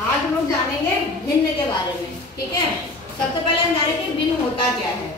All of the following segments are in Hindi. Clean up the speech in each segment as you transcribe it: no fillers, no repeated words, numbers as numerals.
आज हम लोग जानेंगे भिन्न के बारे में। ठीक है, सबसे पहले हम जानेंगे भिन्न होता क्या है।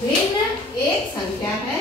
भिन्न एक संख्या है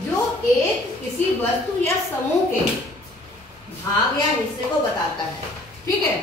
जो एक किसी वस्तु या समूह के भाग या हिस्से को बताता है। ठीक है,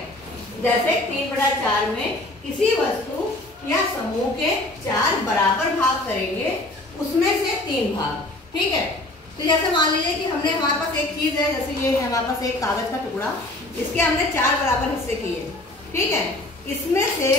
जैसे 3/4 में किसी वस्तु या समूह के 4 बराबर भाग करेंगे, उसमें से 3 भाग। ठीक है, तो जैसे मान लीजिए कि हमने हमारे पास एक चीज है, जैसे ये है हमारे पास एक कागज का टुकड़ा, इसके हमने 4 बराबर हिस्से किए। ठीक है, इसमें से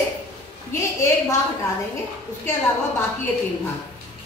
ये एक भाग हटा देंगे, उसके अलावा बाकी ये 3 भाग।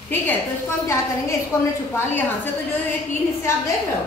ठीक है, तो इसको हम क्या करेंगे, इसको हमने छुपा लिया यहाँ से, तो जो ये 3 हिस्से आप देख रहे हो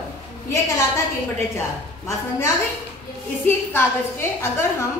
ये कहलाता है 3/4। बात समझ में आ गई। इसी कागज के अगर हम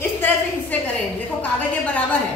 इस तरह से हिस्से करें, देखो कागज ये बराबर है,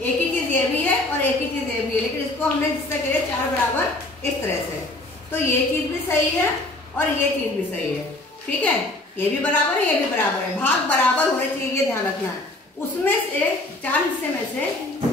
एक ही चीज ये भी है और एक ही चीज ये भी है, लेकिन इसको हमने हिस्से करे 4 बराबर इस तरह से, तो ये चीज भी सही है और ये चीज भी सही है। ठीक है, ये भी बराबर है, ये भी बराबर है, भाग बराबर होने चाहिए, ये ध्यान रखना है। उसमें से 4 हिस्से में से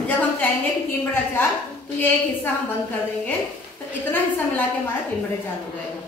जब हम कहेंगे कि 3/4, तो ये एक हिस्सा हम बंद कर देंगे, तो इतना हिस्सा मिला के हमारा 3/4 हो जाएगा।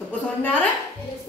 सबको समझ में आ रहा है।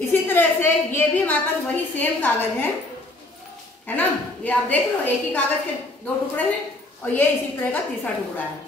इसी तरह से ये भी हमारे पास वही सेम कागज है ना, ये आप देख लो, एक ही कागज के 2 टुकड़े हैं और ये इसी तरह का तीसरा टुकड़ा है।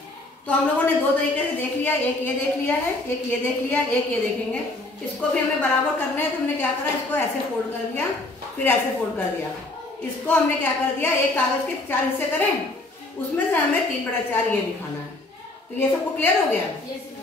तो हम लोगों ने 2 तरीके से देख लिया, एक ये देख लिया है, एक ये देख लिया, एक ये देखेंगे। इसको भी हमें बराबर करना है, तो हमने क्या करा, इसको ऐसे फोल्ड कर दिया, फिर ऐसे फोल्ड कर दिया। इसको हमने क्या कर दिया, एक कागज के 4 हिस्से करें, उसमें से हमें 3/4 ये दिखाना है। तो ये सबको क्लियर हो गया।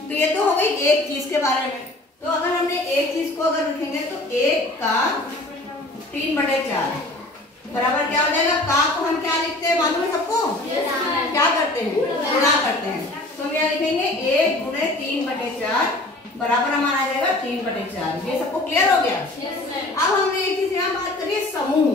तो ये तो हो गई एक चीज के बारे में। तो अगर हमने एक चीज को अगर लिखेंगे तो 1 का 3/4 बराबर क्या हो जाएगा। का को हम क्या लिखते हैं मालूम है सबको, क्या करते हैं, गुणा करते हैं। तो क्या लिखेंगे, 1 × 3/4 बराबर हमारा आ जाएगा 3/4। ये सबको क्लियर हो गया। अब हमने एक चीज यहाँ बात करिए, समूह।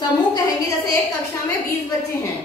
समूह कहेंगे जैसे एक कक्षा में 20 बच्चे हैं।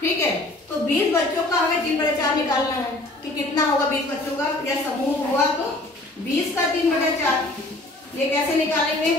ठीक है, तो 20 बच्चों का हमें 3/4 निकालना है कि कितना होगा 20 बच्चों का, या समूह हुआ तो 20 का 3/4। ये कैसे निकालेंगे,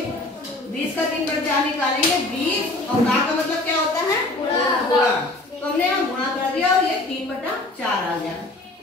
20 का 3/4 निकालेंगे, 20 और का मतलब क्या होता है, गुणा। तो हमने यहाँ गुणा कर दिया और ये 3/4 आ गया।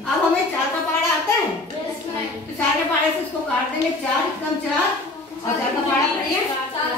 अब हमें 4 का पहाड़ा आता है, तो 4 के पहाड़े से इसको काट देंगे, 4 कम 4 और 4 का पहाड़ा करिए 4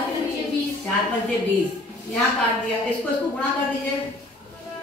× 20, यहाँ काट दिया, इसको गुणा कर दीजिए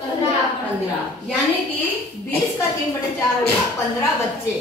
15, यानी कि 20 का 3/4 होगा 15 बच्चे।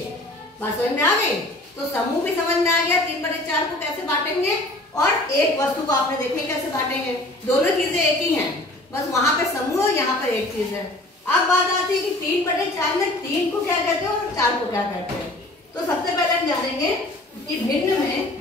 बात समझ में आ गई। तो समूह भी समझ में आ गया, 3/4 को कैसे बांटेंगे, और एक वस्तु को आपने देखे कैसे बांटेंगे। दोनों चीजें एक ही हैं, बस वहां पे समूह और यहाँ पर एक चीज है। अब बात आती है कि 3/4 में 3 को क्या कहते हैं और 4 को क्या कहते हैं। तो सबसे पहले हम जानेंगे कि भिन्न में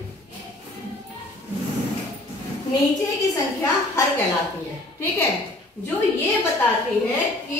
नीचे की संख्या हर कहलाती है। ठीक है, जो ये बताती है कि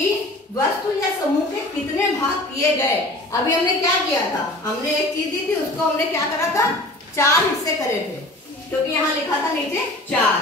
वस्तु या समूह के कितने भाग किए गए। अभी हमने क्या किया था, हमने एक चीज दी थी, उसको हमने क्या करा था, 4 हिस्से करे थे, क्योंकि यहाँ लिखा था नीचे 4।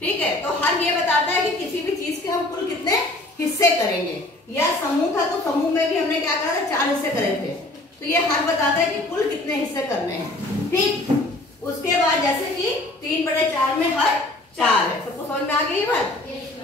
ठीक है, तो हर ये बताता है कि किसी भी चीज के हम कुल कितने हिस्से करेंगे। या समूह था तो समूह में भी हमने क्या करा था, 4 हिस्से करे थे, तो ये हर बताता है कि कुल कितने हिस्से करने हैं। ठीक, उसके बाद जैसे कि 3/4 में हर 4 है, सबको समझ में आ गई बात।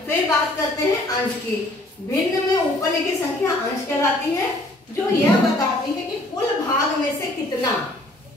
फिर बात करते हैं अंश की। भिन्न में ऊपर लिखी संख्या अंश कहलाती है, जो यह बताती है कि कुल भाग में से कितना।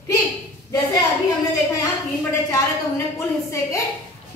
ठीक, जैसे अभी हमने देखा यहाँ 3/4 है, तो हमने कुल हिस्से के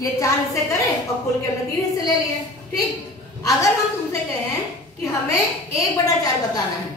ये 4 हिस्से करें और कुल के हमने 3 हिस्से ले लिए। ठीक, अगर हम तुमसे कहें कि हमें 1/4 बताना है,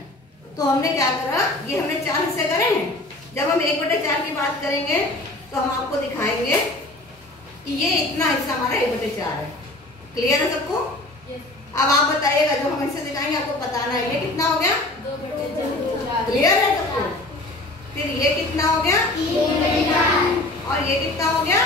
तो हमने क्या करा, ये हमने 4 हिस्से करे हैं। जब हम 1/4 की बात करेंगे तो हम आपको दिखाएंगे कि ये इतना हिस्सा हमारा 1/4 है। क्लियर है सबको। अब आप बताइएगा, जो हम हिस्से दिखाएंगे आपको बताना है, ये कितना हो गया, 2/4। क्लियर है सबको। फिर ये कितना हो गया, 3/4, और ये कितना हो गया,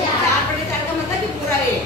4/4 का मतलब कि पूरा ये।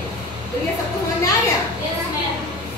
तो ये सबको समझ में आ गया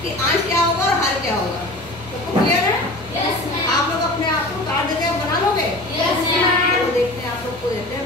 कि अंश क्या होगा और हर क्या होगा। सबको क्लियर है। आप लोग अपने आप को काट देते हैं, बना लोगे। तो देखते हैं आप लोग को देते हैं।